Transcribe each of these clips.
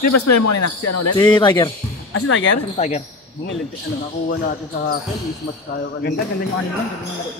Sino best player mo kanina? Si ano ulit? Si Tiger. Ah, si Tiger? Si Tiger. Bumili, ano, nakuha natin sa hustle, ismat tayo kanina. Ganda nyo kanina.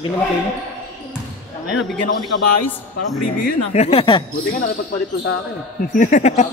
Ganda kayo. Ngayon, nabigyan ako ni Kabais. Parang preview yun ah. Buti nga nakipagpalit to sa akin.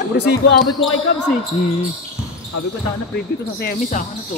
Bursigo, abot ko kay Cubs eh. Sabi ko, na preview to sa semis ah. Ano to?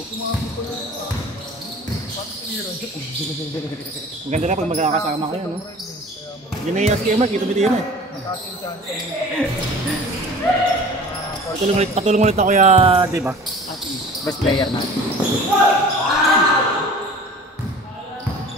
Maganda na pag magkakasama kayo, no? Yun na yung scammer, kita-bito yun eh. Patulong ulit ako ya, di ba? Best player natin.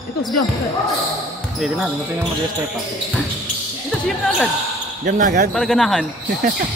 Ito, si Jam. Pwede na, gusto nyo mag-step pa. Ito, si Jam na agad. Jam na agad? Palaganahan.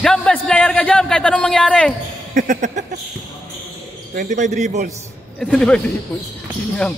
Jam, best player ka Jam, kahit anong mangyari. 25 dribbles. Ito, 25 dribbles. Yun lang.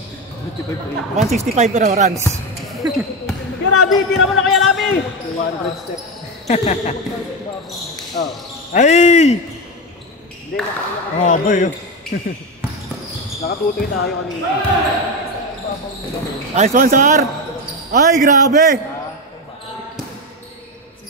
165 pero runs. Kaya Rabi, tira mo na kaya Rabi. 200 steps. Oh. Ay! Hindi, Oh, boy. nakatutoy tayo kanina. Nice one, sir! Ay, grabe!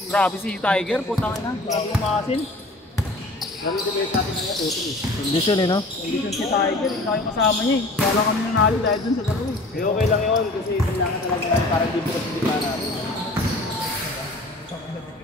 Grabe si Tiger, putang ina. Grabe umasin. Nami-debate natin na natutoy eh. Condition eh, no? Condition si Tiger, hindi tayo kasama niya eh. Kaya lang kami nanalo dahil dun sa laro eh. Eh okay lang yun kasi kailangan talaga yun para hindi bukas hindi pa natin.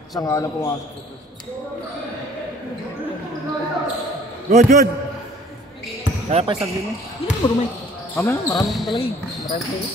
Isa nga lang pumasok. Good! Kaya pa isang game eh. Hindi mo rumay. Kami na, marami kong talaga eh. Marami ko eh.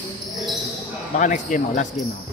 Baka next game ako, last game ako.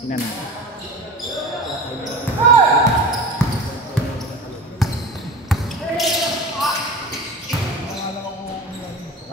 Tingnan natin.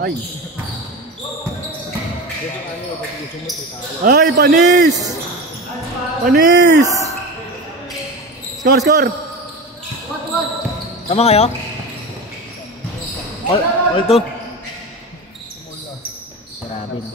Ay! Ay, panis! Panis! Score! Tama kayo? All two. Grabe na.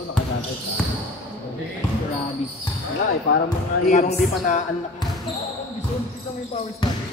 Grabe. Wala eh, parang mga hirong di pa na-unlock. Kita mo yung pawis natin.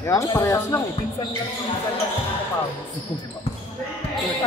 Kaya parehas lang eh. Minsan lang yung pawis.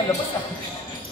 Labas na.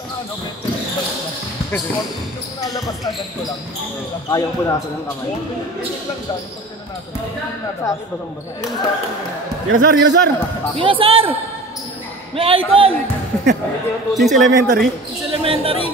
Ano, balik na. Kung nalabas na, ganito lang. Kayang punasan ng kamay. Hindi lang daw, yung pag pinanasan. Sa akin, basang-basa. Yung sa akin, Dinasar! Binasar! May idol! Since elementary. It's elementary.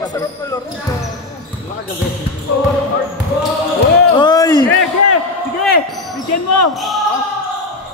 masarap na laro ito. Oy! Sige! Sige! Bigyan mo!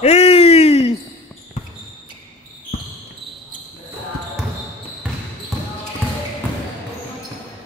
Hey!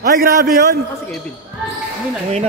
Ay, grabe yun! Kasi Kevin. Mungin na.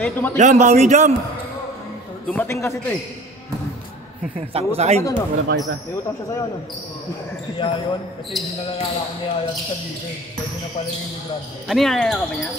Eh, dumating Jam, bawi jam! Dumating kasi ito eh. Sakto sa akin. Wala pa isa. May utang siya sa'yo, ano? Kaya yun, kasi hindi nalalala ko niya yan sa liga. Pwede na pala yung librado. Ano yung ayaya ka ba niya?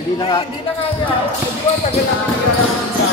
Hindi na nga. Hindi na nga niya. Di ba, tagal namin naglalaro sa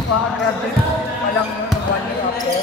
naka-graduate palang 1 year after.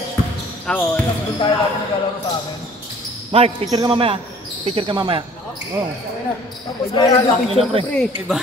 Oo. Tapos doon tayo namin naglalaro sa amin. Mark, picture ka mamaya. Oh. Tapos naalala ko picture ko pre. Iba.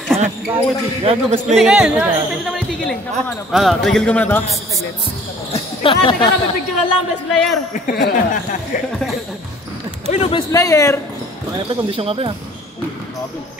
Gago, best Hindi player. kaya, pwede naman itigil eh. Kapag ano. Tigil ko muna to. Teka lang, may picture na lang, best player. Uy, no, best player. Ano pa, kondisyon ka pa ah.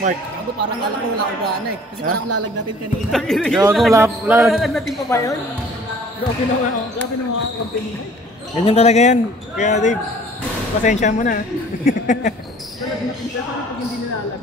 Mark. Ako parang kala ko wala ko gana eh. Kasi parang lalag natin kanina. Gago, wala. Lalag natin pa ba yun? Grabe naman mga company. Ganyan talaga yan. Kaya Dave, pasensya mo na. Lalag natin siya pag hindi nilalag.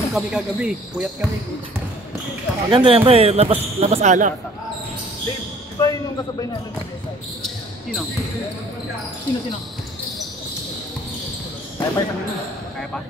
Nung kami kagabi, puyat kami. Maganda yan pre, labas alak. Dave, di ba yun yung kasabay natin sa Desai? Sino? Sino? Kaya pa isang minuto. Kaya pa?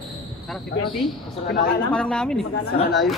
Tara, si 20? Kinakaalam pa lang namin eh. Naralayo.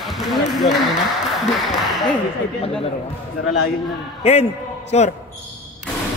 Maglaro ah. Naralayo niya. Ken, score.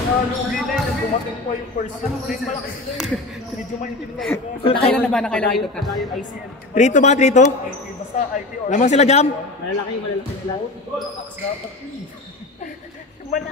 Lugi na yun, dumating po yung first game. Malaki sila yun. Medyo maitim na yun. Nakailan na ba? Nakailan ikot ka? 3-2 ba? 3-2? Basta IT or Lamang sila jam? Malalaki sila. dapat yun.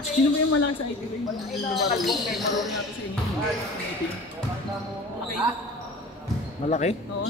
Sino ba yung malaki sa IT? Malaki na kalbong may marunong natin sa inyo. Malaki. Malaki. Oo,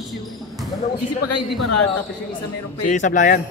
si Pagay di Baral, tapos yung isa mayroong Si Sablayan.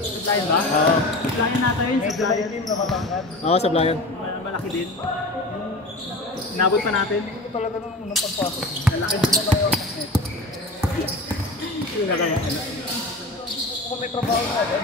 Sablayan ba? Oo. Sablayan nata yun, Sablayan. Team na matangkad. Oo, Sablayan. Malaki din. Inabot pa natin. Ito talaga nung unang pagpasok. Malaki din na lang yung kung may trabaho na agad.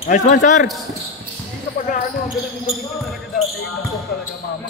Nice one, sir! Hindi sa pag-aano, ang ganun yung gawin ko talaga dati. Yung motor talaga, mama.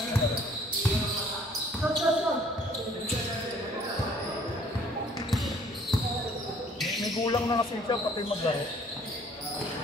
May gulang na kasi siya, pati maglaro.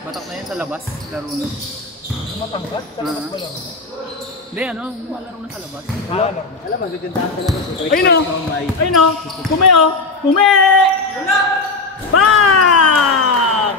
Batak na yan sa labas, laro na. Matangkat? Sa labas ba lang? Hindi, ano, lumalaro na sa labas. Alam, magagandaan talaga. Ayun o! Ayun o! Kume o! Kume! Bang!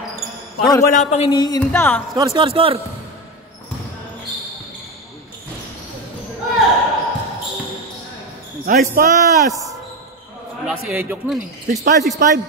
Parang wala pang iniinda. Score, score, score! Nice pass! Wala si Ejok nun eh. 6-5, 6-5.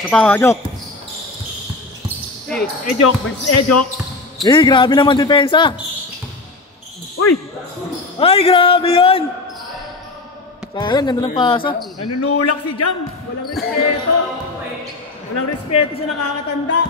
Sa pa, Jok. Ejok versus Ejok. Eh, grabe naman depensa. Uy! Ay, grabe yun! Sayang, ganda ng pasa. Nanunulak si Jam. Walang respeto. Walang respeto sa nakakatanda.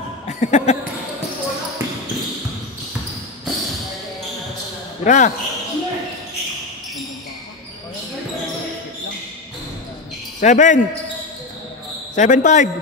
Tira! 7! 7-5!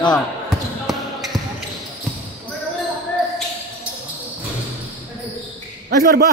Ah. Ay, score ba?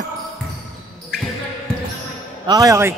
Okay, okay.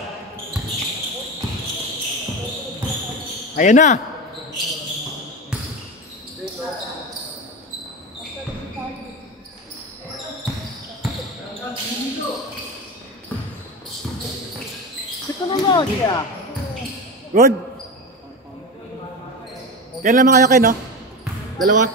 Ayan na. Teknolohiya. Good. Kailan naman kayo, Ken, no? Dalawa?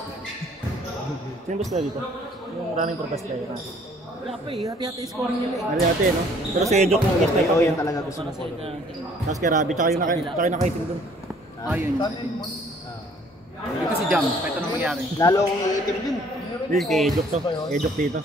Sino ba sila dito? Yung running for best player. Wala pa eh. Hati-hati score nila eh. Mali natin, no? Pero si Ejok yung best player. Yan talaga gusto na sa'yo. Tapos kay Rabi, tsaka yung nakaitim dun. Ayun. Dito si Jam. Ito nang mangyari. Lalo akong iitim din. Hindi, kay Ejok to. Ejok dito.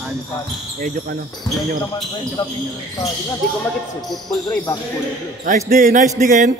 Ano pa? Ejok ano? Junior. Hindi ko magets eh. Football gray, basketball gray. Nice D, Ken.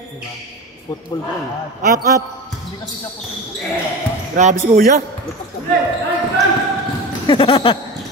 Football gray. Up, up. Grabe si Kuya.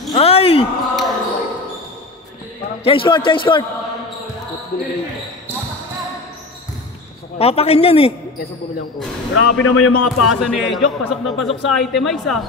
Ay! Change court, change court. Football gray. Papakin yan eh. Kesa bumili ang coach. Grabe naman yung mga pasa ni Ejok. Pasok na pasok sa itemize ah.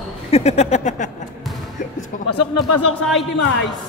Pasok na pasok sa itemize.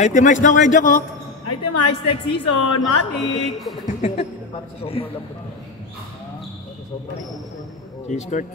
Itemize daw kay Ejok, oh. Itemize next season. Matik. Change court.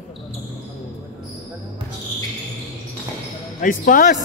Nice pass!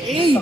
Eh!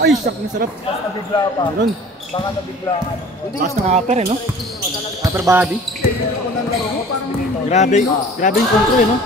Ay, sarap. Basta nabigla pa. Meron. Baka nabigla ka. Taas ng upper eh, no? Upper body. Grabe yung control eh, no?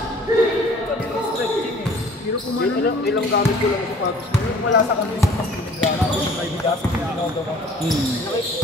Ilang gamit ko lang sa sapatos. Wala sa kondisyon mas nabigla. May bigas, binodo ko.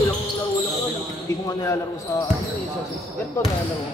Ilang laro lang ko. Hindi ko nga nilalaro sa ganito nilalaro.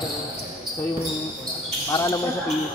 So yung para naman sa PUP.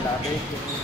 Dati,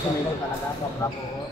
sumento talaga. Kapo ko.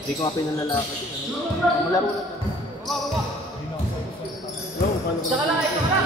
Hindi ko nga pinalalakad. Malaro na. Saka lang ito ka!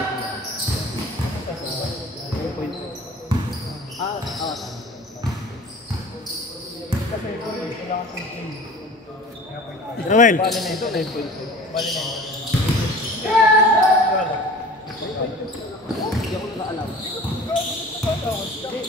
Noel. Ito, 9.5. Hindi ako nakaalam.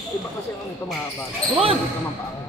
Iba kasi ang ito mahaba. Good! Ito naman pa ako.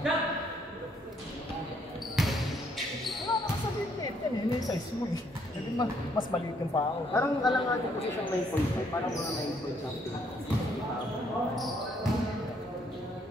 Wala ka sabihin din. Yan eh, yung size mo eh. Kasi mas maliit yung pa ako. Parang alang natin kasi sa 9.5. Parang mga 9 something.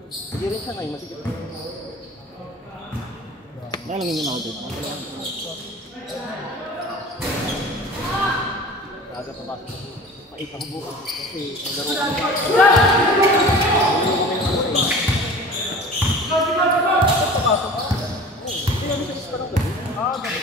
Hindi rin siya 9. Masigit. Lalangin mo na ako dito. Aga pa ba? Paitang bukas. Kasi naglaro ka.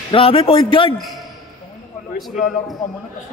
Grabe, point guard! First lalaro ka muna kasi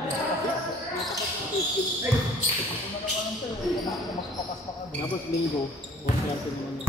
Tapos linggo. Once natin naman.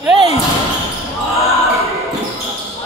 Hey!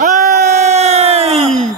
Ay!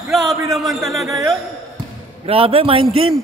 Grabe naman talaga yun. Grabe, mind game!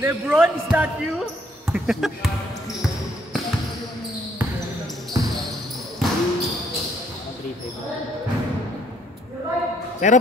Lebron, is that you? 0-5.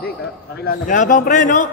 Hindi, kakilala ko. Yabang pre, no?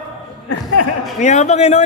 May yabang eh, no?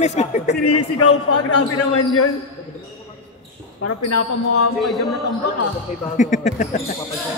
Sinisigaw pa, grabe naman yun. Parang pinapamukha mo kay Jam na tambak ah. May bago. Papansin mo.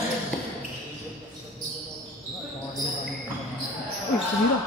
Uy, sumira.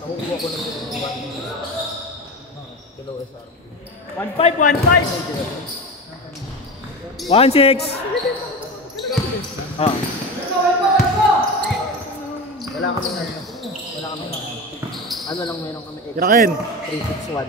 Nakukuha ko ng 1-5. 1-6. Ah. Wala kami ano lang meron kami extra. Girakin. 361.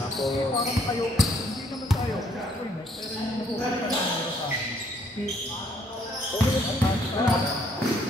Tapos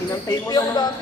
inantay mo naman.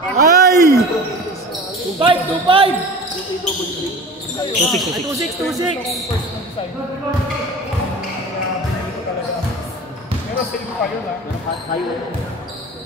Ay! 2-5. Yung double trip. 2-6. Pero save pa yun, ha? Kayo.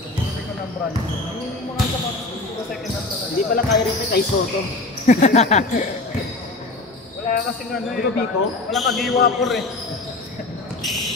Hindi ko ng brand. Yung mga second hand talaga. Hindi pala kaya rin kay Soto. Wala kasing ano eh. Di ba, Biko? Wala kagiwa po rin.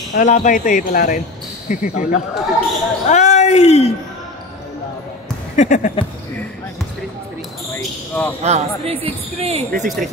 Wala pa ito eh, wala rin. Taula. Ay! Ay, 6-3. Oh, ah. 3-6-3. 3-6. At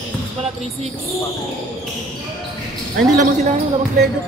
3-6 pala, 3-6. Ay, hindi lamang sila, lamang sila Edyo.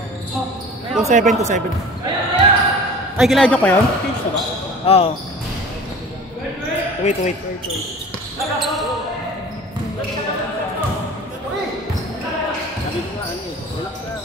2-7. Ay, kila Edyo pa yun? Change na ba? Oo. Wait. Sabi ko nga relax na.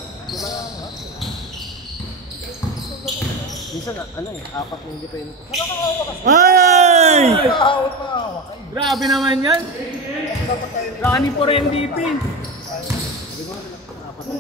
Minsan apat na hindi pa yun. Ay! Nakahawat na hawak. Grabe naman yan. Running for MVP. Sabi ko nga apat na.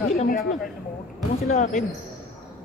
Hindi lamang sila. Lamang sila akin.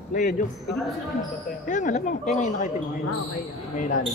Laya joke. Kaya nga, lamang. Kaya ngayon nakaitin mo ngayon. May ilalim.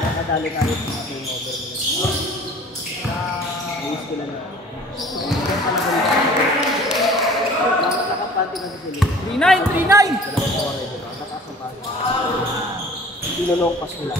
Nakadali tayo sa game over mo lang. Ayos ko lang. Nakapanti na si Sili. 3-9. Pinulong pass ko lang.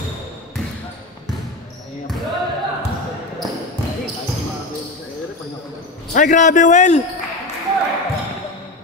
Ay, grabe, Well!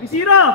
Bisira.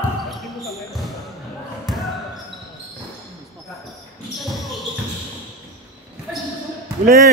Uli!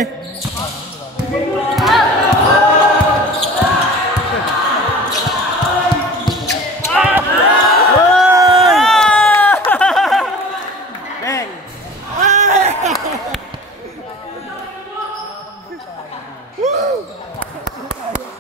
Bang!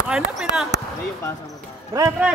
Ano pina? May yung pasa mo sa Pre!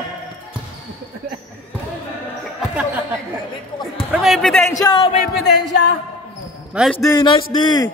Pero may ebidensya, Nice D!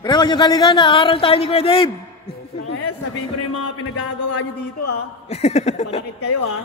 Pre, huwag yung galingan, naaral tayo ni Kuya Dave! Kaya sabihin ko na yung mga pinagagawa nyo dito ha. Panakit kayo ha.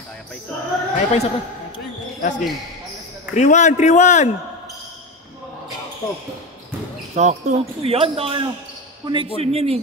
kaya pa isa. Kaya pa isa pa. Last game. 3-1! Sakto. Ito yan, tayo. Connection yan eh.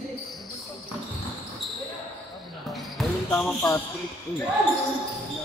Ayun yung tamang pass trick.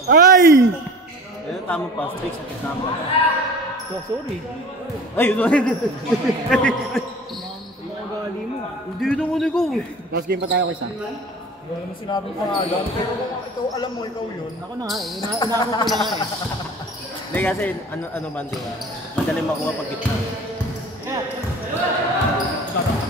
Ay! Ayun yung tamang pass trick sa kitama. Sorry. Ayun! Magali mo. Hindi ito mo ko. Last game pa tayo kaysa. Wala naman sinabi ko nga alam. Pero ikaw alam mo, ikaw yun. Ako na nga, inaakot ko na nga eh. Hindi kasi ano ba di ba? Madali makuha pag gitna.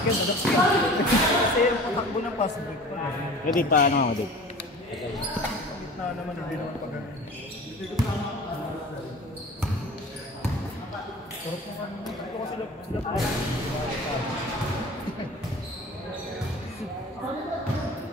Kasi yung patakbo ng pass break pa. Ready pa, ano ako, Dave? Gitna naman, hindi naman pa ganun. Ito kasi sila pa.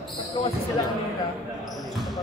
Ito kasi sila kanina.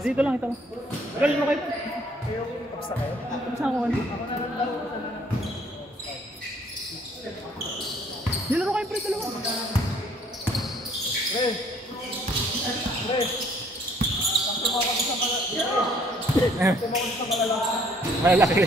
Dito lang, ito lang. Galing mo kayo. Tapos na kayo. Tapos ako kanina. Nilaro kayo pre, dalawa. Pre, Malalaki.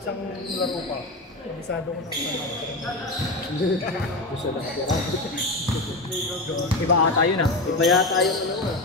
Isang laro pa. Kabisado ko na. Gusto na katira. Iba ata yun ah. Iba yata yung ano ah.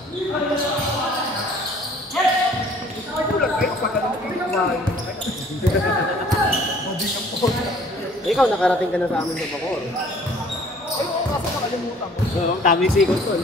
Ikaw, nakarating ka na sa amin sa Bacoor. Ay, oo, kaso nakalimutan ko. Oo, tamang sikot ko.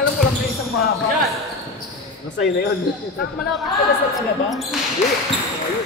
Alam ko lang na isang mahaba. Yan! Nasa yun na yun. Malapit ka na sa Alaba? Hindi. Ayun.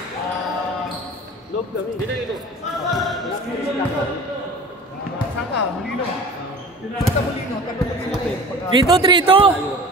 Loob kami. Dito dito. Malapit sila ka. Saan ka? Molino. Taga Molino. Taga Molino ko eh.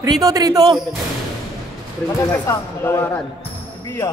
3-2. Malagasang. Gawaran. Ibiya.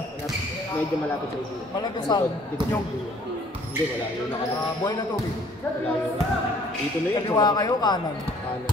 Medyo malapit sa Ibiya. Malagasang. Yung. Hindi, wala. Yun na kami. Buhay na tubig. Wala yun. Dito na yun. Kaliwa kayo, kanan. Kanan.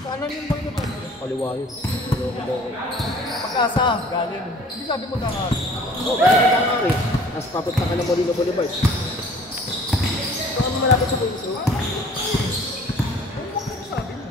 Kanan yung buhay na tubig. Kaliwa yun. Pag-asa, galing. Hindi sabi mo dangan. Oo, kaya ka nga eh. Tapos papunta ka ng Molino Boulevard. Ito kami malapit sa Queens, no?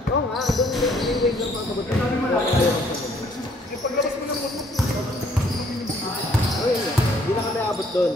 Oo nga, doon yung wave lang pasabot. Yung paglabas mo ng mundo. Ayun nga, hindi na kami abot doon.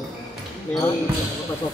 Meron pasok.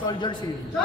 Soldier C. Hindi.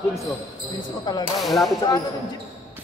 Queens Row. Queens ko talaga. Malapit sa Queens Row.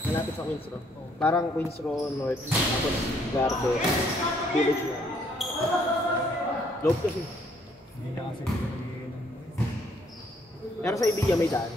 Malapit sa Queens Row. Parang Queens Row North. Tapos Gardo. Village na. Loob kasi. Hindi niya kasi. Pero sa Ibiya may daan.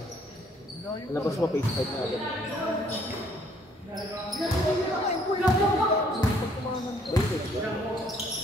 Labas mo face fight na agad.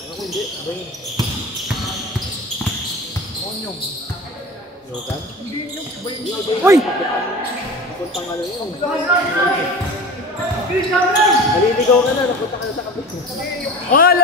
Ako hindi. Onyong. Yogan? Uy! Napuntang ano yun. Naliligaw ka na. Napunta ka na sa kapit. All!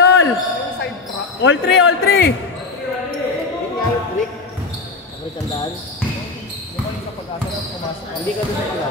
Side track. All 3, all 3! Yun nga yung trick. American daan. Yung mga sa pag-asa na pumasok. Hindi ka doon sa pala.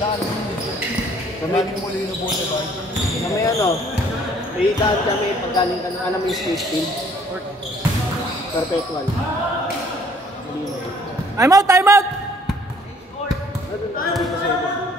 Daan mo. Galing Molino Boulevard. Sa may ano, may daan kami paggaling ka na, alam mo yung space field. Perpetual. Hindi mo. Time out! Time out! Ano doon na dito sa ito?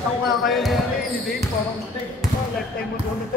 Ako nga kayo niya ni Dave, parang lifetime mo doon ito.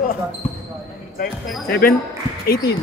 Lifetime. 18.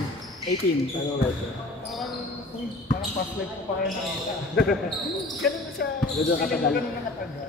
Ano right? Parang past life ko pa kayo nakita. Ganun na siya. Ganun katagal. Ganun na katagal.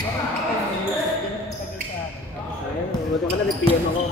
Parang 10 years, ganun na katagal sa akin. Ayun, buti ka na nag-PM ako.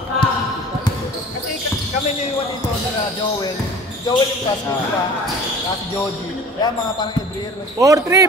Kasi kami niiwan dito na Joel. Joel yung classmate pa. Tapos Jody. Kaya mga parang every year. 4-3!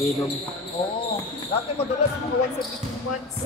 Inom. Oo. Dati madalas mga once every 2 months.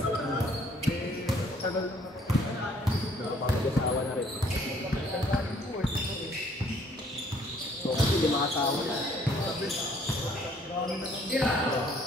Eh, tagal na. Mag-asawa na rin. So kasi hindi makasawa na.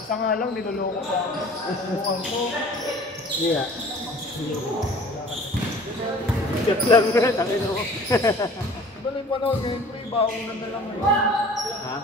Isa nga lang, niloloko sa umuhan ko. Hindi nga. Chat lang na, takin mo. Iba na yung panahon ngayon, pre, baunan na lang eh. Ha?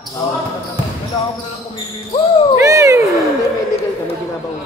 Kailangan mo na lang pumili. Hindi, may legal ka, may binabaon.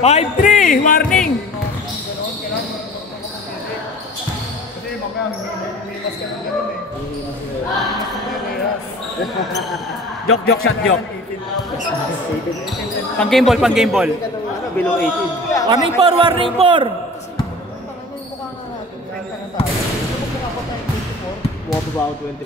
5-3! Warning! Ganon, kailangan mo na lang pumili. Kasi mamaya, humilas ka ng ganon eh. Joke, shot joke. Pang game ball. Below 18. Warning 4! Tangin yung mukha nga natin, 30 na tayo. Ano mukha pa tayo 24? Mukha pa ba ako 20?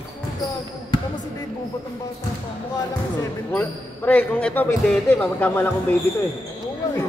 Tama si Dave, bubot ang bata pa. Mukha lang ang 17. Pre, kung ito may dede, magkamala kong baby to eh. Oo nga eh.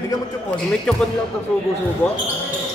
Hindi ka magkapos. May chupon lang to subo-subo.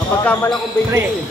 Magkamala kong baby to eh.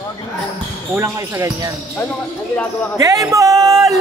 Tawagin mo Bonji. Kulang kayo sa ganyan. Ano ang ginagawa ka? Game ball!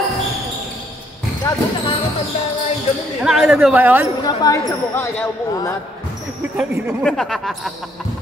Gago, nakakatanda nga yung ganun eh. Nakakita doon ba yun? Pinapahit sa mukha, kaya umuunat.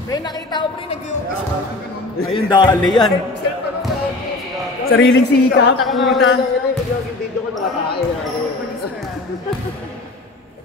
May nakita ko pre, nag-iumpis ko. Ayun, dali yan. Sariling sikap. Puta. Yung video ko nakatae.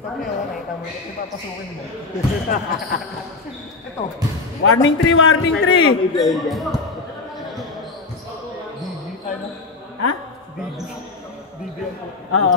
Pag may ako nakita mo, ipapasukin mo. Ito. Warning 3! Ha? Bibian po. Oo.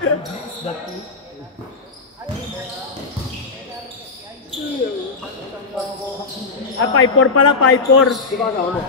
Is that true? Ah, 5-4 pala, 5-4. Di ba kasama mo?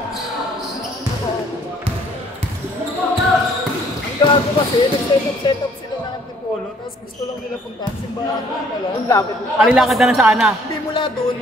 Ang gago kasi, nag-set up sila ng Antipolo, tapos gusto lang nila puntahan simbahan lang pala. Ang lapit. Alilakad na sana. Hindi, mula doon.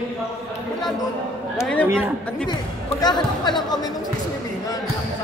Uwi na. Hindi, magkakaroon pa lang kami nung siswimingan.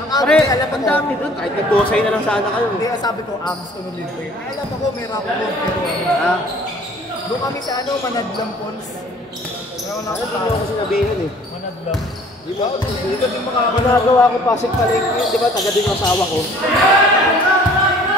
Pare, alam ang dami doon. Kahit nag-dosay na lang sana kayo. Hindi, sabi ko, gusto nung libre. Alam ako, may rock road, pero Ah, doon kami sa Manadlang Falls. Meron ako ano din ako sinabihin eh. Manadlang. Di ba? Dito din makakalaman. Ginagawa ko Pasig Palengke, di ba? Taga din yung asawa ko.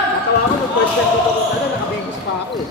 Natawa ko, nag-first time dito ko sana, nakabigos pa ako eh.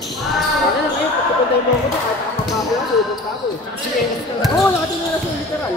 Ano na ngayon, pagpupunta mo ako doon, kahit nakapapako ako, subot pa ako eh. Oo, nakatingin na sa literal.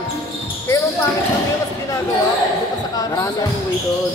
Pero bakit ang meron sa ginagawa? Dito sa kanan. Marami ang way doon.